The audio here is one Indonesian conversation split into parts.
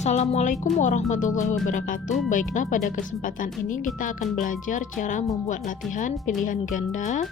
Assalamualaikum warahmatullahi wabarakatuh. Baiklah, pada kesempatan ini kita akan belajar cara membuat latihan pilihan ganda.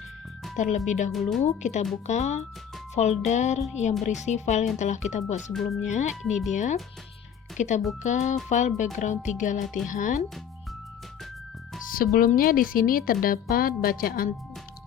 Terlebih dahulu kita buka folder yang berisi file yang telah kita buat sebelumnya. Ini dia. Kita buka file background 3 latihan. Sebelumnya di sini terdapat bacaan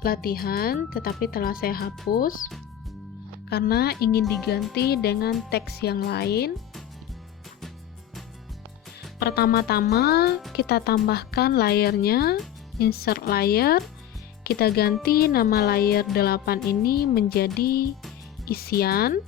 latihan, tetapi telah saya hapus karena ingin diganti dengan teks yang lain. Pertama-tama kita tambahkan layernya, insert layer. Kita ganti nama layer 8 ini menjadi isian.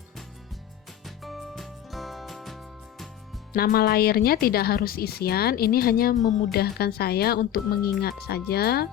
Nama layernya tidak harus isian, ini hanya memudahkan saya untuk mengingat saja.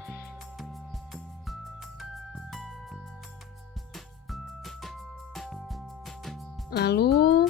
Lalu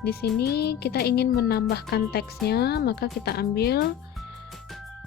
di sini kita ingin menambahkan teksnya, maka kita ambil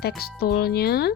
text toolnya.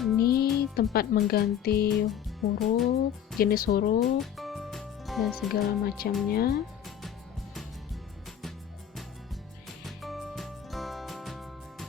Ini tempat mengganti huruf, jenis huruf, dan segala macamnya.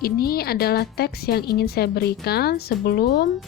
Ini adalah teks yang ingin saya berikan sebelum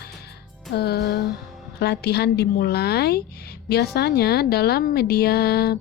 latihan dimulai. Biasanya dalam media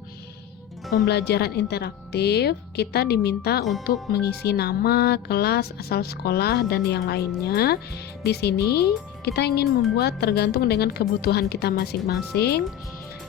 pembelajaran interaktif kita diminta untuk mengisi nama, kelas, asal sekolah, dan yang lainnya. Di sini kita ingin membuat tergantung dengan kebutuhan kita masing-masing.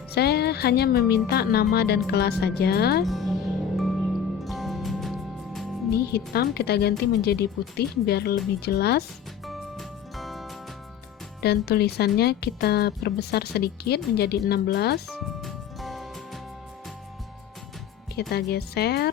Saya hanya meminta nama dan kelas saja. Ini hitam kita ganti menjadi putih biar lebih jelas. Dan tulisannya kita perbesar sedikit menjadi 16. Kita geser.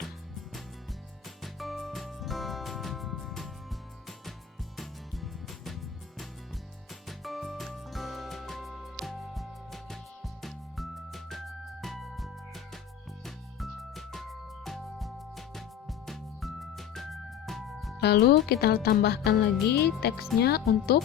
Lalu kita tambahkan lagi teksnya untuk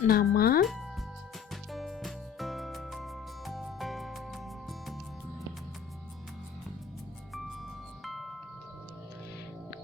nama,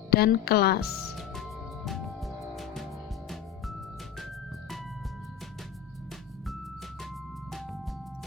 dan kelas.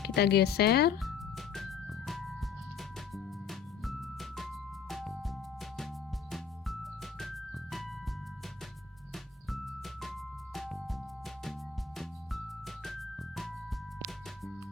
Kita geser.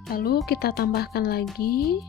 Lalu kita tambahkan lagi,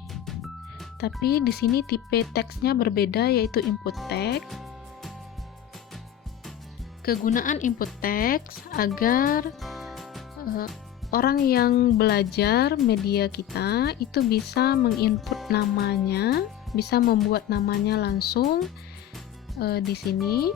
tapi di sini tipe teksnya berbeda, yaitu input text. Kegunaan input text agar orang yang belajar media kita itu bisa menginput namanya, bisa membuat namanya langsung di sini.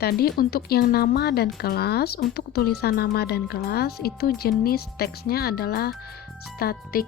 Tadi untuk yang nama dan kelas, untuk tulisan nama dan kelas itu jenis teksnya adalah static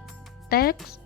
text.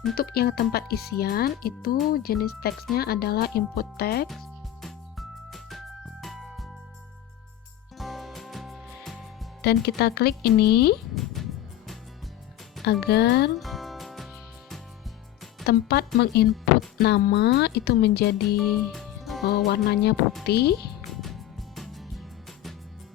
Untuk yang tempat isian itu jenis teksnya adalah input text. Dan kita klik ini agar tempat menginput nama itu menjadi warnanya putih.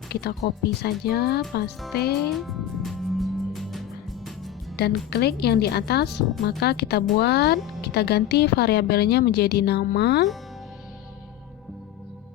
Kita copy saja, paste, dan klik yang di atas. Maka kita ganti variabelnya menjadi nama,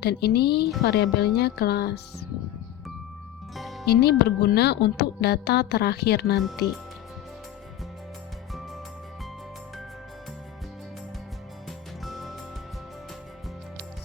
dan ini variabelnya kelas. Ini berguna untuk data terakhir nanti.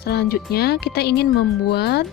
Selanjutnya kita ingin membuat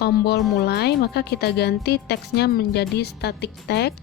tombol mulai, maka kita ganti teksnya menjadi static text.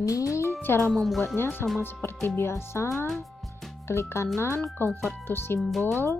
Ini cara membuatnya sama seperti biasa. Klik kanan, convert to symbol,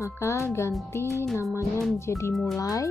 maka ganti namanya menjadi mulai.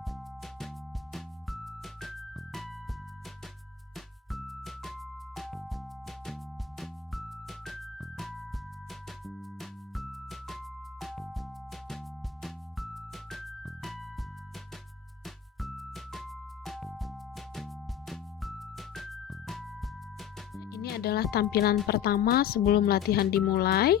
Ini adalah tampilan pertama sebelum latihan dimulai.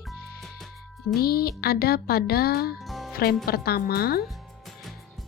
Ini ada pada frame pertama,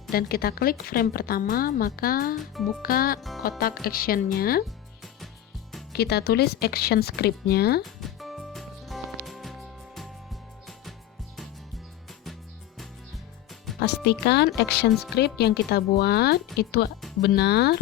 dan kita klik frame pertama, maka buka kotak actionnya. Kita tulis action scriptnya. Pastikan action script yang kita buat itu benar,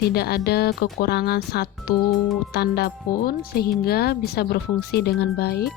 tidak ada kekurangan satu tanda pun, sehingga bisa berfungsi dengan baik.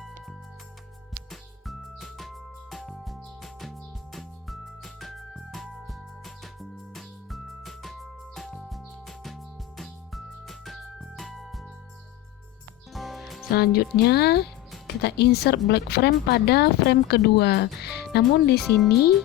Selanjutnya kita insert black frame pada frame kedua. Namun di sini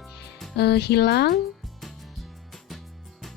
hilang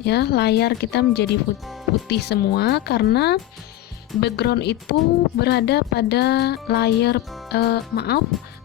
ya, layar kita menjadi putih semua karena background itu berada pada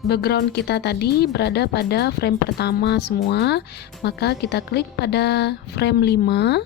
background kita tadi berada pada frame pertama semua. Maka kita klik pada frame 5,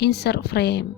insert frame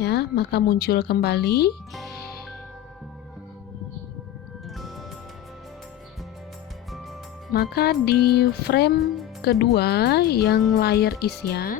ya, maka muncul kembali. Maka di frame kedua yang layar isian,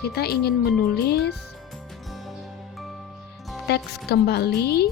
kita ingin menulis teks kembali.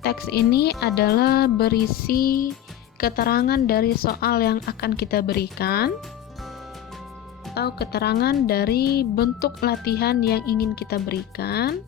Teks ini adalah berisi keterangan dari soal yang akan kita berikan, atau keterangan dari bentuk latihan yang ingin kita berikan.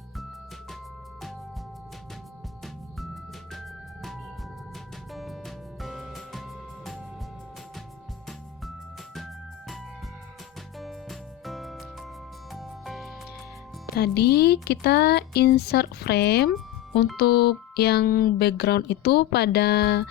Tadi kita insert frame untuk yang background itu pada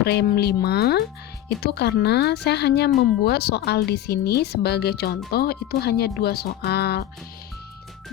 frame 5, itu karena saya hanya membuat soal di sini sebagai contoh, itu hanya 2 soal.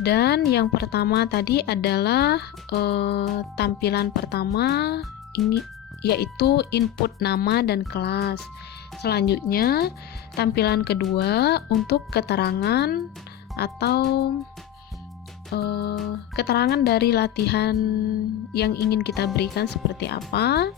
Dan yang pertama tadi adalah tampilan pertama ini, yaitu input nama dan kelas. Selanjutnya tampilan kedua untuk keterangan atau keterangan dari latihan yang ingin kita berikan seperti apa.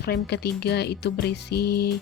Frame ketiga itu berisi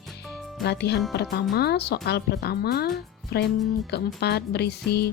latihan pertama, soal pertama. Frame keempat berisi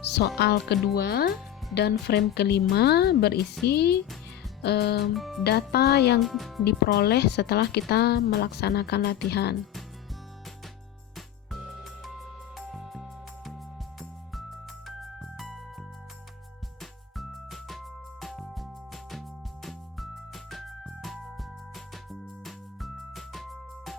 soal kedua, dan frame kelima berisi data yang diperoleh setelah kita melaksanakan latihan.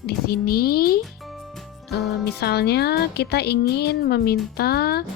Di sini misalnya kita ingin meminta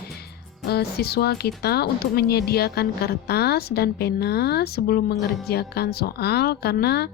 siswa kita untuk menyediakan kertas dan pena sebelum mengerjakan soal, karena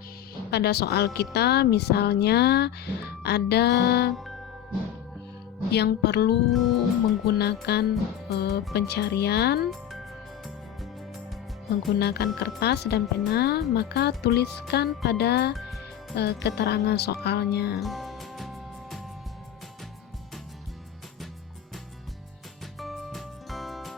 pada soal kita misalnya ada yang perlu menggunakan pencarian menggunakan kertas dan pena, maka tuliskan pada keterangan soalnya.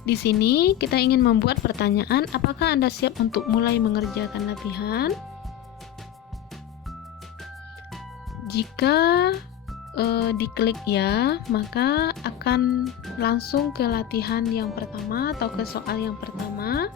Di sini kita ingin membuat pertanyaan, apakah Anda siap untuk mulai mengerjakan latihan? Jika diklik ya, maka akan langsung ke latihan yang pertama atau ke soal yang pertama.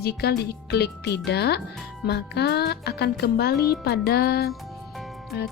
Jika diklik tidak, maka akan kembali pada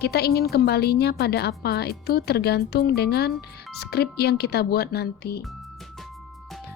kita ingin kembalinya pada apa, itu tergantung dengan skrip yang kita buat nanti.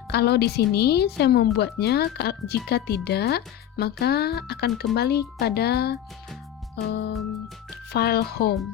Kalau di sini saya membuatnya, jika tidak, maka akan kembali pada file home.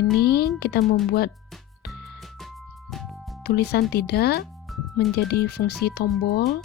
Ini kita membuat tulisan tidak menjadi fungsi tombol.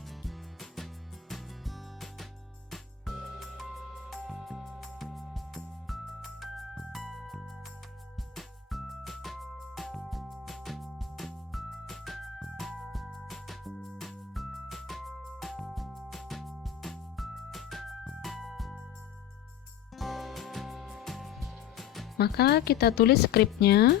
Maka kita tulis skripnya.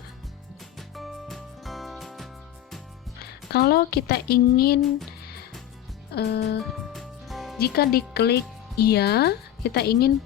Kalau kita ingin jika diklik iya, kita ingin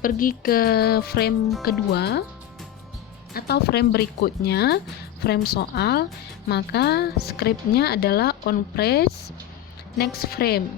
pergi ke frame kedua atau frame berikutnya, frame soal, maka skripnya adalah on press next frame.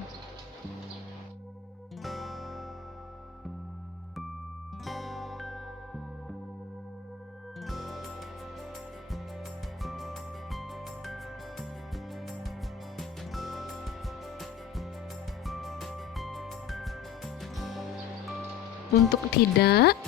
Untuk tidak,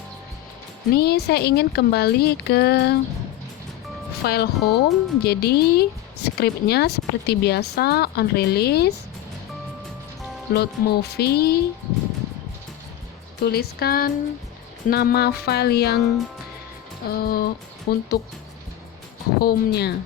ini saya ingin kembali ke file home, jadi skripnya seperti biasa, on release, load movie, tuliskan nama file yang untuk home-nya.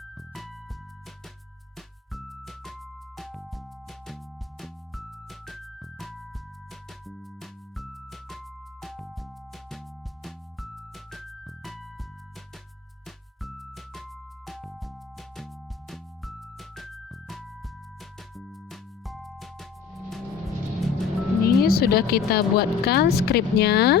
Ini sudah kita buatkan skripnya.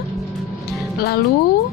Lalu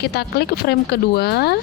kita klik frame kedua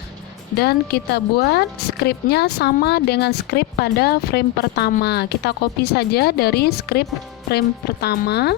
dan kita buat skripnya sama dengan skrip pada frame pertama. Kita copy saja dari skrip frame pertama.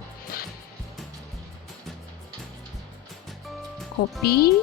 Copy,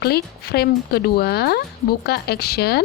klik frame kedua, buka action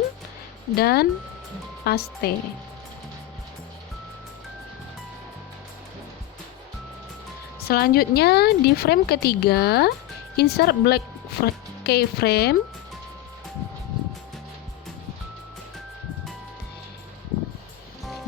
dan paste. Selanjutnya di frame ketiga, insert black keyframe.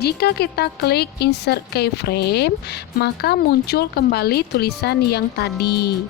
Jika kita klik insert keyframe, maka muncul kembali tulisan yang tadi.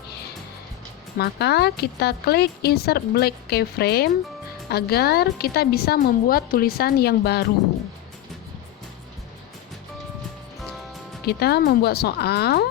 Maka kita klik insert black keyframe agar kita bisa membuat tulisan yang baru. Kita membuat soal.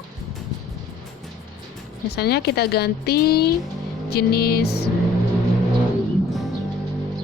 Misalnya kita ganti jenis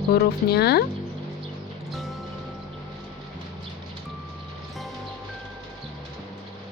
hurufnya.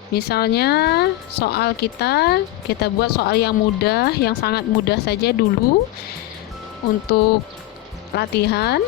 Misalnya soal kita buat soal yang mudah, yang sangat mudah saja dulu untuk latihan.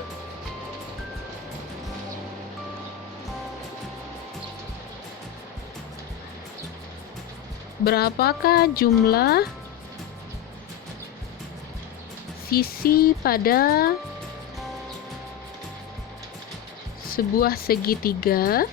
Berapakah jumlah sisi pada sebuah segitiga?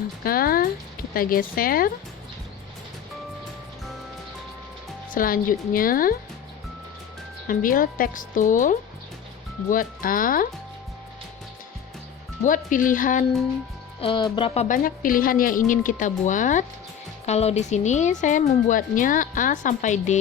Maka kita geser. Selanjutnya ambil text tool, buat A, buat pilihan berapa banyak pilihan yang ingin kita buat. Kalau di sini saya membuatnya A sampai D.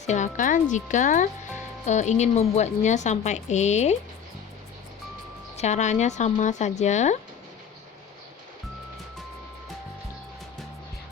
Silakan jika ingin membuatnya sampai E, caranya sama saja.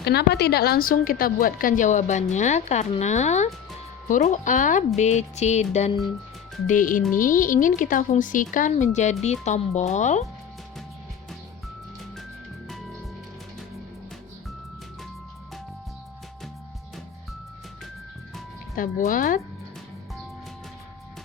Kenapa tidak langsung kita buatkan jawabannya? Karena huruf A, B, C, dan D ini ingin kita fungsikan menjadi tombol. Kita buat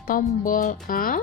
tombol A.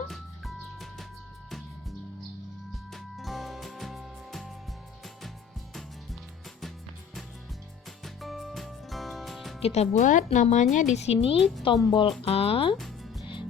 Kita buat namanya di sini tombol A.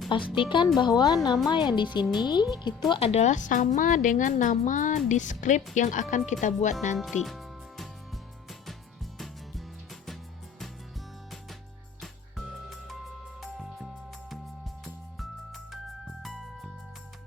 Pastikan bahwa nama yang di sini itu adalah sama dengan nama di script yang akan kita buat nanti.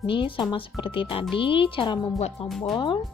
Ini sama seperti tadi cara membuat tombol.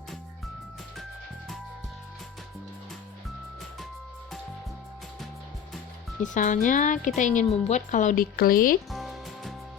Misalnya kita ingin membuat kalau diklik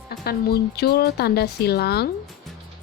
akan muncul tanda silang,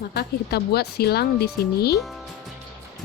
maka kita buat silang di sini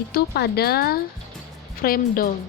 itu pada frame down.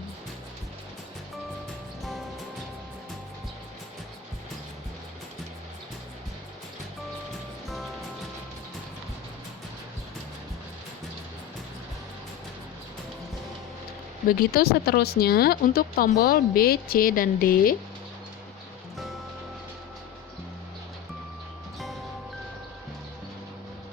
Begitu seterusnya untuk tombol B, C, dan D.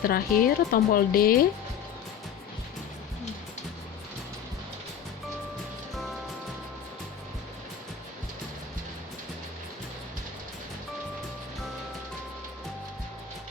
Terakhir tombol D.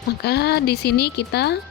Maka di sini kita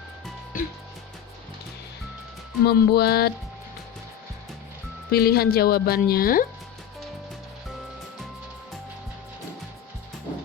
membuat pilihan jawabannya.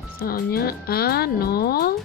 Misalnya A0,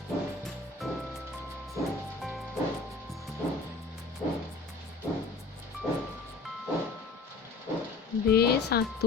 B1,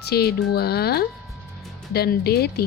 C2, dan D3.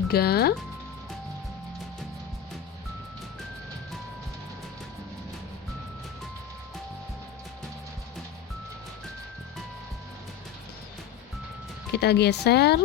Kita geser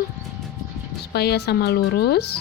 supaya sama lurus.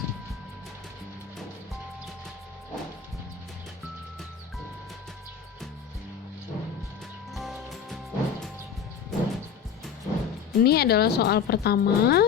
Ini adalah soal pertama.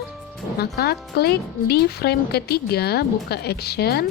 Maka klik di frame ketiga, buka action.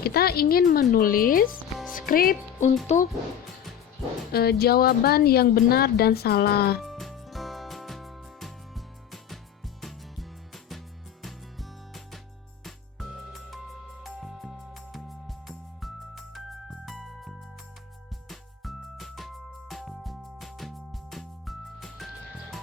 Kita ingin menulis script untuk jawaban yang benar dan salah.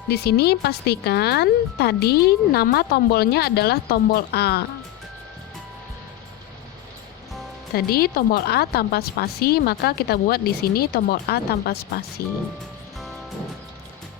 Di sini pastikan tadi nama tombolnya adalah tombol A. Tadi tombol A tanpa spasi, maka kita buat di sini tombol A tanpa spasi.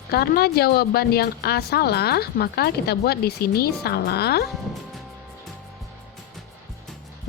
Karena jawaban yang A salah, maka kita buat di sini salah.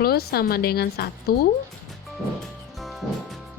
Plus sama dengan 1.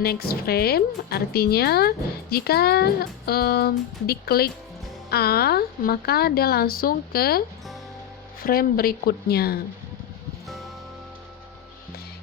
Next frame, artinya jika diklik A, maka dia langsung ke frame berikutnya.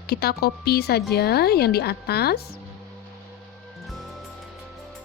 kita copy saja yang di atas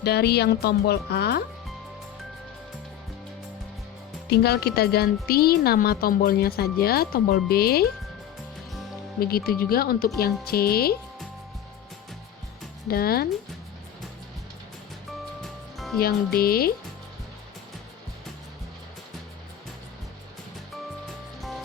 dari yang tombol A. Tinggal kita ganti nama tombolnya saja, tombol B. Begitu juga untuk yang C dan yang D.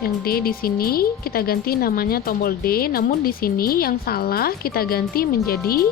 Yang D di sini kita ganti namanya tombol D, namun di sini yang salah kita ganti menjadi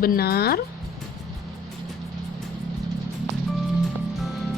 benar.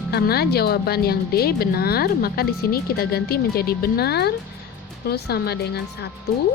Karena jawaban yang D benar, maka di sini kita ganti menjadi benar, terus sama dengan 1.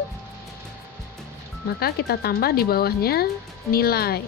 Maka kita tambah di bawahnya nilai.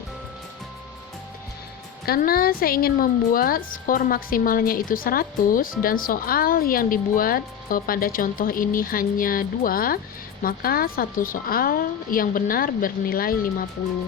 Karena saya ingin membuat skor maksimalnya itu 100 dan soal yang dibuat pada contoh ini hanya 2, maka satu soal yang benar bernilai 50.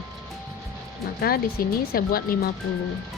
Maka di sini saya buat 50.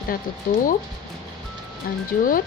Kita tutup, lanjut,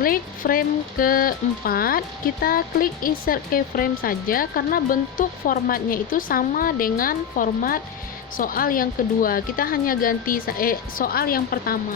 klik frame keempat, kita klik insert keyframe saja karena bentuk formatnya itu sama dengan format soal yang kedua. Kita hanya ganti soal yang pertama,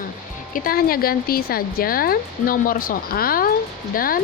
kita hanya ganti saja nomor soal dan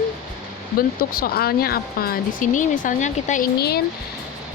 bentuk soalnya apa. Di sini misalnya kita ingin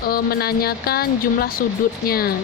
menanyakan jumlah sudutnya.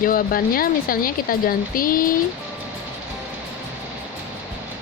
Jawabannya misalnya kita ganti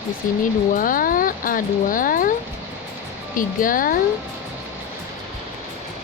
di sini 2, A2, 3,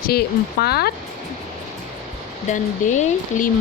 C4 dan D5.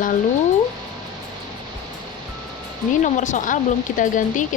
Lalu ini nomor soal belum kita ganti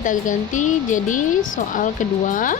jadi soal kedua.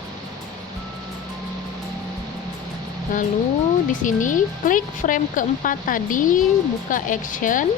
Lalu di sini klik frame keempat tadi, buka action.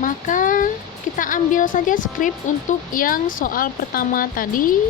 Maka kita ambil saja script untuk yang soal pertama tadi.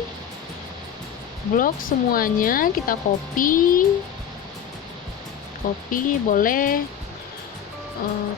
Blok semuanya kita copy boleh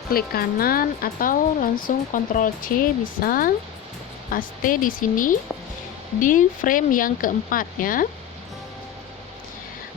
klik kanan atau langsung Ctrl C bisa. Paste di sini di frame yang keempat ya.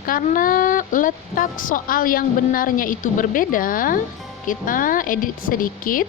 Karena letak soal yang benarnya itu berbeda, kita edit sedikit.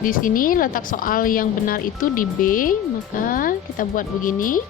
Di sini letak soal yang benar itu di B, maka kita buat begini.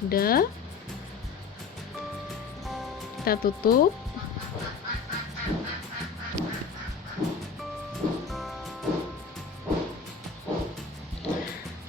Sudah. Kita tutup.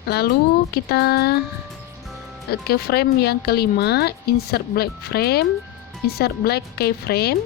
Lalu kita ke frame yang kelima, insert black keyframe.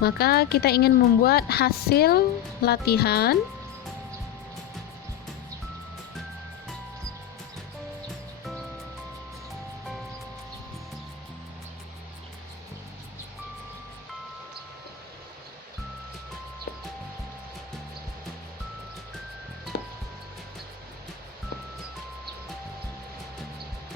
Maka kita ingin membuat hasil latihan.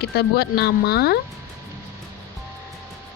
Kita buat nama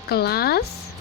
kelas,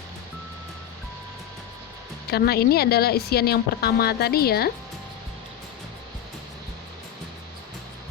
karena ini adalah isian yang pertama tadi ya.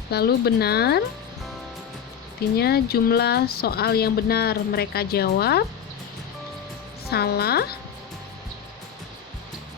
Lalu benar, artinya jumlah soal yang benar mereka jawab. Salah,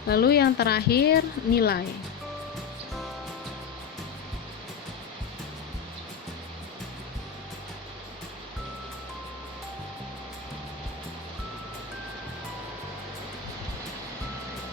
lalu yang terakhir nilai.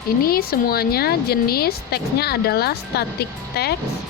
Ini semuanya jenis teksnya adalah static text.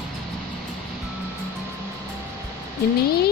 Ini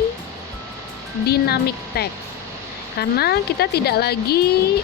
dynamic text. Karena kita tidak lagi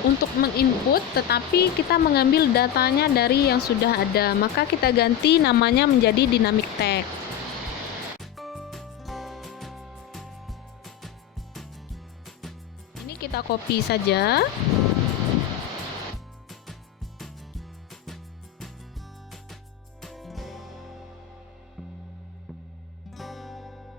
untuk menginput, tetapi kita mengambil datanya dari yang sudah ada. Maka kita ganti namanya menjadi dynamic text. Kita copy saja.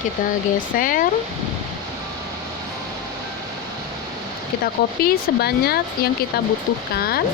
Kita geser. Kita copy sebanyak yang kita butuhkan.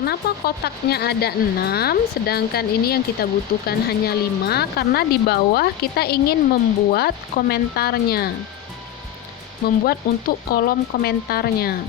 Kenapa kotaknya ada 6 sedangkan ini yang kita butuhkan hanya 5? Karena di bawah kita ingin membuat komentarnya, membuat untuk kolom komentarnya.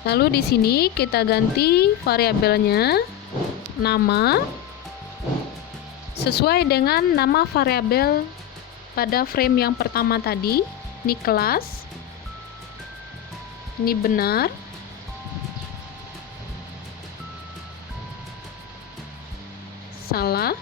Lalu di sini kita ganti variabelnya nama sesuai dengan nama variabel pada frame yang pertama tadi. Ini kelas, ini benar, salah,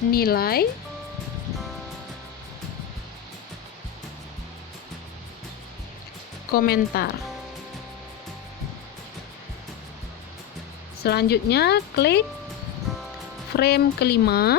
nilai, komentar. Selanjutnya klik frame kelima,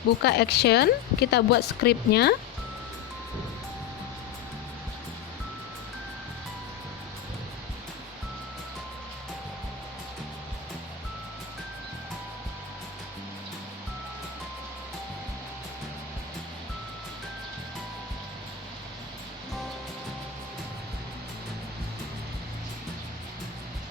buka action, kita buat scriptnya.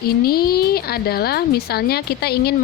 Ini adalah misalnya kita ingin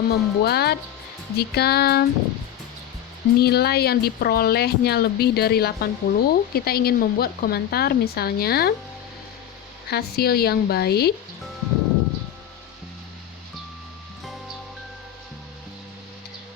membuat jika nilai yang diperolehnya lebih dari 80, kita ingin membuat komentar misalnya hasil yang baik.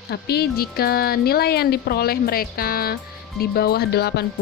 Tapi jika nilai yang diperoleh mereka di bawah 80,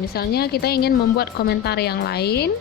misalnya kita ingin membuat komentar yang lain.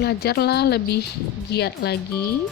Belajarlah lebih giat lagi.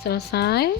Selesai.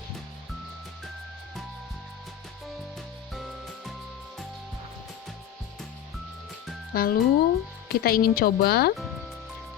Lalu kita ingin coba,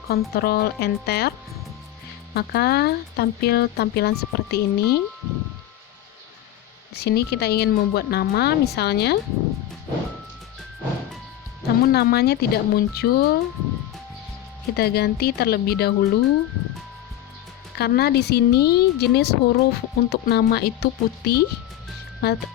Ctrl Enter, maka tampil tampilan seperti ini. Di sini kita ingin membuat nama misalnya, namun namanya tidak muncul. Kita ganti terlebih dahulu karena di sini jenis huruf untuk nama itu putih,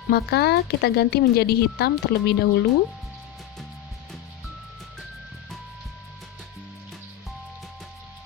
maka kita ganti menjadi hitam terlebih dahulu.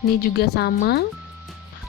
Ini juga sama.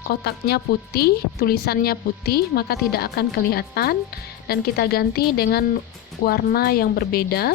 Kotaknya putih, tulisannya putih, maka tidak akan kelihatan, dan kita ganti dengan warna yang berbeda.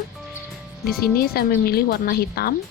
Di sini saya memilih warna hitam.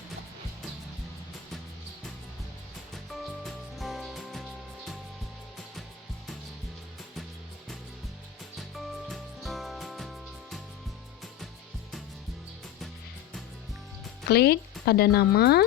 Klik pada nama,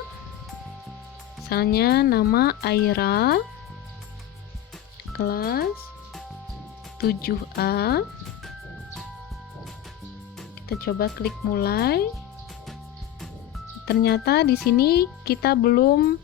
misalnya nama Aira, kelas 7A. Kita coba klik mulai. Ternyata di sini kita belum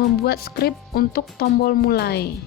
membuat script untuk tombol mulai.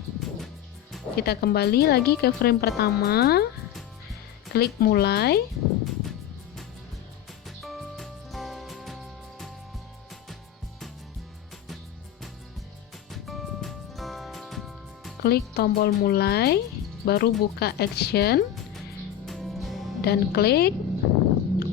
Kita kembali lagi ke frame pertama, klik mulai. Klik tombol mulai, baru buka action dan klik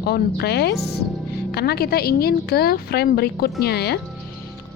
on press karena kita ingin ke frame berikutnya ya.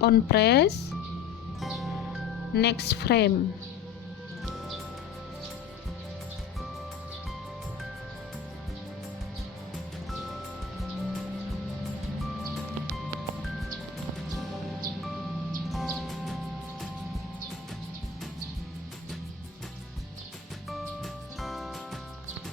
On press, next frame.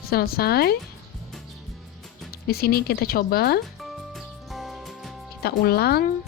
Selesai. Di sini kita coba, kita ulang.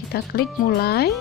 Kita klik mulai,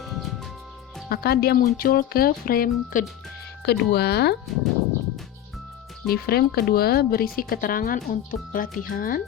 maka dia muncul ke frame kedua. Di frame kedua berisi keterangan untuk pelatihan.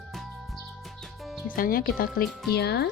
Misalnya kita klik ya.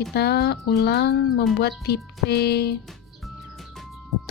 Kita ulang membuat tipe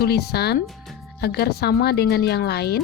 tulisan agar sama dengan yang lain.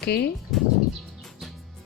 Oke,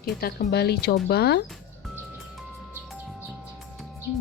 kita kembali coba.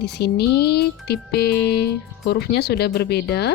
Di sini tipe hurufnya sudah berbeda.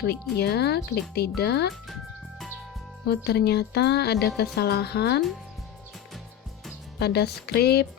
Klik ya, klik tidak. Oh, ternyata ada kesalahan pada script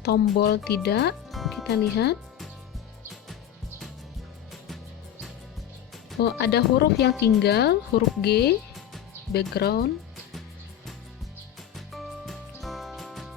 tombol tidak. Kita lihat. Oh, ada huruf yang tinggal, huruf G, background.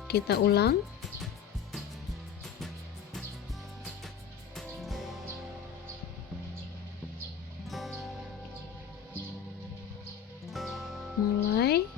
Kita ulang. Mulai.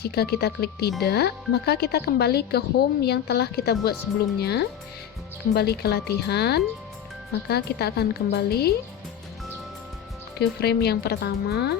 Jika kita klik tidak, maka kita kembali ke home yang telah kita buat sebelumnya. Kembali ke latihan, maka kita akan kembali ke frame yang pertama.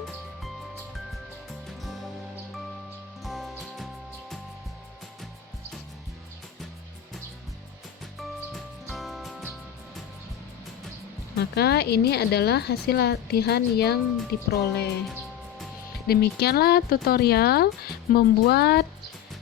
Maka ini adalah hasil latihan yang diperoleh. Demikianlah tutorial membuat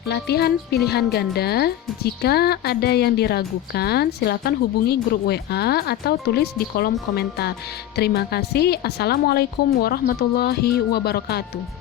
latihan pilihan ganda. Jika ada yang diragukan, silakan hubungi grup WA atau tulis di kolom komentar. Terima kasih. Assalamualaikum warahmatullahi wabarakatuh.